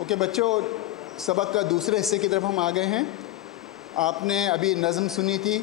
Okay بچوں، سبق کا دوسرے حصے کی طرف ہم آ گئے ہیں۔ آپ نے ابھی نظم سنی تھی،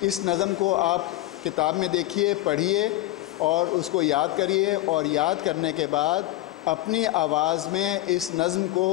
اس نظم کو آپ کتاب میں دیکھیے، پڑھیے اور اس کو یاد کریے، اور یاد کرنے کے بعد اپنی آواز میں اس نظم کو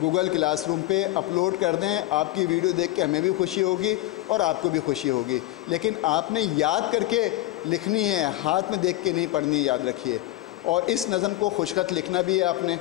گوگل کلاس روم پہ اپلوڈ کر دیں۔ آپ کی ویڈیو دیکھ کے ہمیں بھی خوشی ہوگی اور آپ کو بھی خوشی ہوگی، لیکن آپ نے یاد کر کے لکھنی ہے، ہاتھ میں دیکھ کے نہیں پڑھنی، یاد رکھیے۔ اور اس نظم کو خوشخط لکھنا بھی ہے آپ نے۔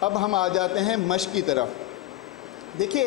اب ہم آ جاتے ہیں مشق کی طرف۔ دیکھیے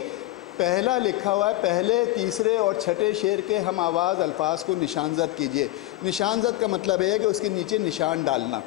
پہلا لکھا ہوا ہے، پہلے تیسرے اور چھٹے شعر کے ہم آواز الفاظ کو نشان زد کیجئے۔ نشان زد کا مطلب ہے کہ اس کے نیچے نشان ڈالنا۔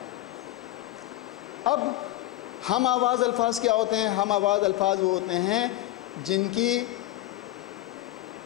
اب ہم آواز الفاظ کیا ہوتے ہیں؟ ہم آواز الفاظ وہ ہوتے ہیں جن کی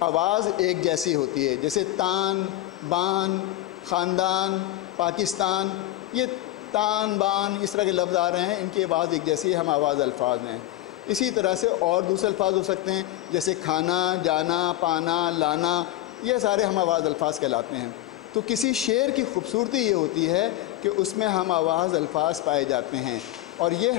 آواز ایک جیسی ہوتی ہے، جیسے تان، بان، خاندان، پاکستان، یہ تان، بان اس طرح کے لفظ آ رہے ہیں، ان کی آواز ایک جیسی ہم آواز الفاظ ہیں۔ اسی طرح سے اور دوسرے الفاظ ہو سکتے ہیں، جیسے کھانا، جانا، پانا، لانا، یہ سارے ہم آواز الفاظ کہلاتے ہیں۔ تو کسی شعر کی خوبصورتی یہ ہوتی ہے کہ اس میں ہم آواز الفاظ پائے جاتے ہیں، اور یہ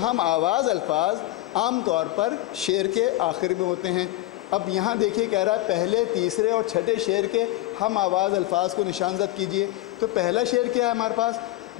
ہم آواز الفاظ عام طور پر شعر کے آخر میں ہوتے ہیں۔ اب یہاں دیکھیے کہہ رہا ہے پہلے تیسرے اور چھٹے شعر کے ہم آواز الفاظ کو نشان زد کیجئے۔ تو پہلا شعر کیا ہے ہمارے پاس؟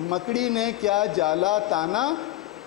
مکڑی نے کیا جالا تانا،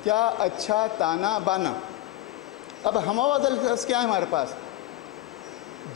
کیا اچھا تانا بانا۔ اب ہم آواز الفاظ کیا ہے ہمارے پاس؟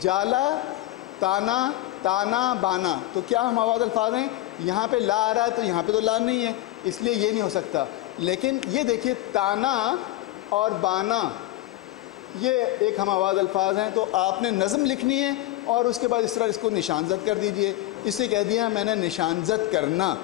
جالا، تانا، تانا، بانا۔ تو کیا ہم آواز الفاظ ہیں؟ یہاں پہ لا آ رہا ہے تو یہاں پہ تو لا نہیں ہے، اس لیے یہ نہیں ہو سکتا۔ لیکن یہ دیکھیے تانا اور بانا یہ ایک ہم آواز الفاظ ہیں۔ تو آپ نے نظم لکھنی ہے اور اس کے بعد اس طرح اس کو نشان زد کر دیجئے۔ اس سے کہہ دیا میں نے نشان زد کرنا۔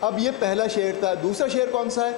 اب یہ پہلا شعر تھا۔ دوسرا شعر کون سا ہے؟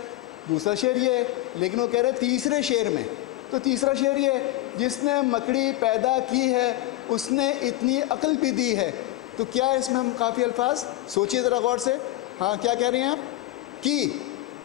دوسرا شعر یہ ہے، لیکن وہ کہہ رہے تیسرے شعر میں۔ تو تیسرا شعر یہ ہے، جس نے مکڑی پیدا کی ہے اس نے اتنی عقل بھی دی ہے۔ تو کیا ہے اس میں ہم کافی الفاظ؟ سوچیے ذرا غور سے۔ ہاں کیا کہہ رہے ہیں آپ؟ کی،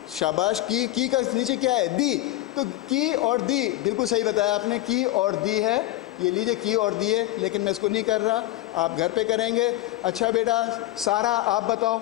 شاباش، کی کا نیچے کیا ہے؟ دی۔ تو کی اور دی، بالکل صحیح بتایا آپ نے، کی اور دی ہے۔ یہ لیجیے کی اور دی ہے، لیکن میں اس کو نہیں کر رہا، آپ گھر پہ کریں گے۔ اچھا بیٹا سارا آپ بتاؤ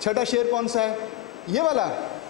چھٹا شعر کون سا ہے؟ یہ والا؟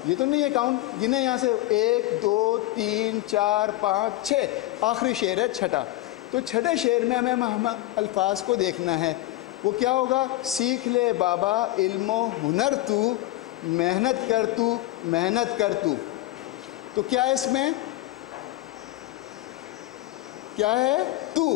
یہ تو نہیں ہے، کاؤنٹ گنے یہاں سے، 1 2 3 4 5 6، آخری شعر ہے چھٹا۔ تو چھٹے شعر میں ہمیں الفاظ کو دیکھنا ہے۔ وہ کیا ہوگا؟ سیکھ لے بابا علم و ہنر تو، محنت کر تو، محنت کر تو۔ تو کیا ہے اس میں؟ کیا ہے؟ تو۔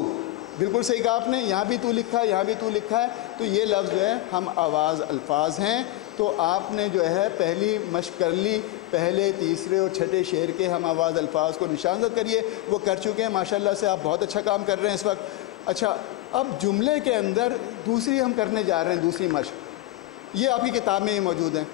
بالکل صحیح کہا آپ نے، یہاں بھی تو لکھا ہے، یہاں بھی تو لکھا ہے۔ تو یہ لفظ جو ہے ہم آواز الفاظ ہیں۔ تو آپ نے جو ہے پہلی مشق کر لی، پہلے تیسرے اور چھٹے شعر کے ہم آواز الفاظ کو نشان زد کریے۔ وہ کر چکے ہیں ماشاءاللہ سے، آپ بہت اچھا کام کر رہے ہیں اس وقت۔ اچھا اب جملے کے اندر دوسری ہم کرنے جا رہے ہیں، دوسری مشق، یہ آپ کی کتاب میں ہی موجود ہے،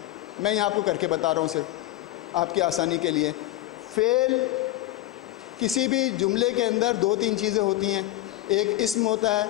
میں یہاں آپ کو کر کے بتا رہا ہوں صرف آپ کی آسانی کے لیے۔ فعل کسی بھی جملے کے اندر 2-3 چیزیں ہوتی ہیں۔ ایک اسم ہوتا ہے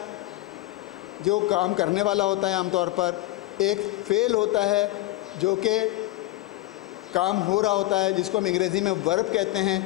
جو کام کرنے والا ہوتا ہے عام طور پر، ایک فعل ہوتا ہے جو کہ کام ہو رہا ہوتا ہے، جس کو ہم انگریزی میں ورب کہتے ہیں۔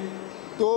تو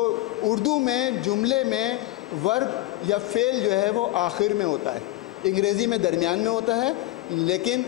اردو میں جملے میں ورب یا فعل جو ہے وہ آخر میں ہوتا ہے، انگریزی میں درمیان میں ہوتا ہے، لیکن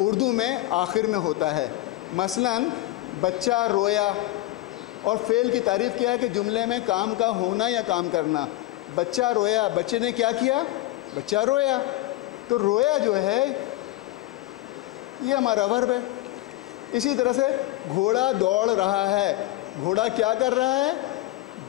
اردو میں آخر میں ہوتا ہے۔ مثلا بچہ رویا، اور فعل کی تعریف کیا ہے کہ جملے میں کام کا ہونا یا کام کرنا۔ بچہ رویا، بچے نے کیا کیا؟ بچہ رویا۔ تو رویا جو ہے یہ ہمارا ورب ہے۔ اسی طرح سے گھوڑا دوڑ رہا ہے، گھوڑا کیا کر رہا ہے؟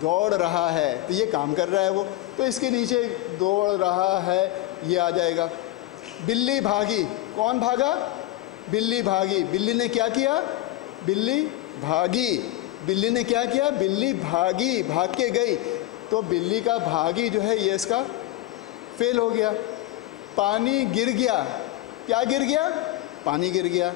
دوڑ رہا ہے، تو یہ کام کر رہا ہے وہ، تو اس کے نیچے دوڑ رہا ہے یہ آ جائے گا۔ بلی بھاگی، کون بھاگا؟ بلی بھاگی، بلی نے کیا کیا؟ بلی بھاگی، بلی نے کیا کیا؟ بلی بھاگی، بھاگ کے گئی، تو بلی کا بھاگی جو ہے یہ اس کا فعل ہو گیا۔ پانی گر گیا، کیا گر گیا؟ پانی گر گیا۔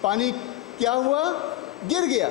پانی کیا ہوا؟ گر گیا،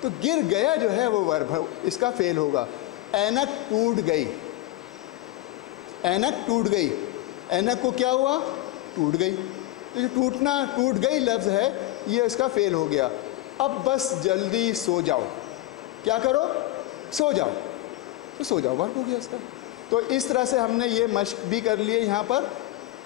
تو گر گیا جو ہے وہ ورب ہے، اس کا فعل ہوگا۔ اینک ٹوٹ گئی، اینک ٹوٹ گئی، اینک کو کیا ہوا؟ ٹوٹ گئی۔ تو یہ ٹوٹنا، ٹوٹ گئی لفظ ہے، یہ اس کا فعل ہو گیا۔ اب بس جلدی سو جاؤ، کیا کرو؟ سو جاؤ، تو سو جاؤ ورب ہو گیا اس کا۔ تو اس طرح سے ہم نے یہ مشق بھی کر لیے یہاں پر۔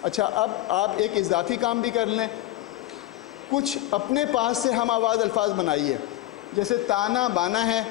اچھا اب آپ ایک اضافی کام بھی کر لیں، کچھ اپنے پاس سے ہم آواز الفاظ بنائیے۔ جیسے تانا بانا ہے،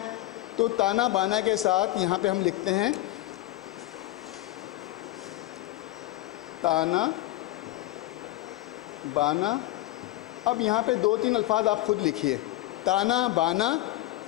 تو تانا بانا کے ساتھ یہاں پہ ہم لکھتے ہیں تانا بانا. اب یہاں پہ 2-3 الفاظ آپ خود لکھیے. تانا بانا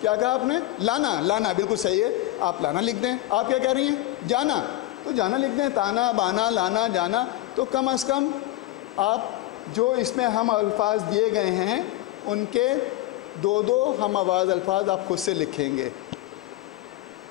کیا کہا آپ نے؟ لانا. لانا بالکل صحیح ہے, آپ لانا لکھ دیں. آپ کیا کہہ رہی ہیں؟ جانا, تو جانا لکھ دیں. تانا بانا لانا جانا. تو کم از کم آپ جو اس میں ہم الفاظ دیے گئے ہیں ان کے 2 ہم آواز الفاظ آپ خود سے لکھیں گے.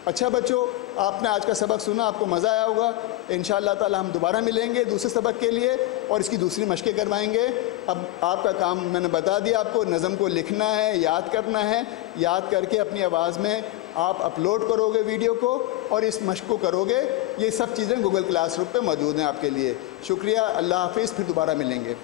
اچھا بچوں, آپ نے آج کا سبق سنا, آپ کو مزہ آیا ہوگا. انشاءاللہ تعالی ہم دوبارہ ملیں گے دوسرے سبق کے لیے اور اس کی دوسری مشقیں کروائیں گے. اب آپ کا کام میں نے بتا دیا, آپ کو نظم کو لکھنا ہے, یاد کرنا ہے. یاد کر کے اپنی آواز میں آپ اپلوڈ کرو گے ویڈیو کو اور اس مشق کو کرو گے. یہ سب چیزیں گوگل کلاس روم پہ موجود ہیں آپ کے لیے. شکریہ, اللہ حافظ, پھر دوبارہ ملیں گے.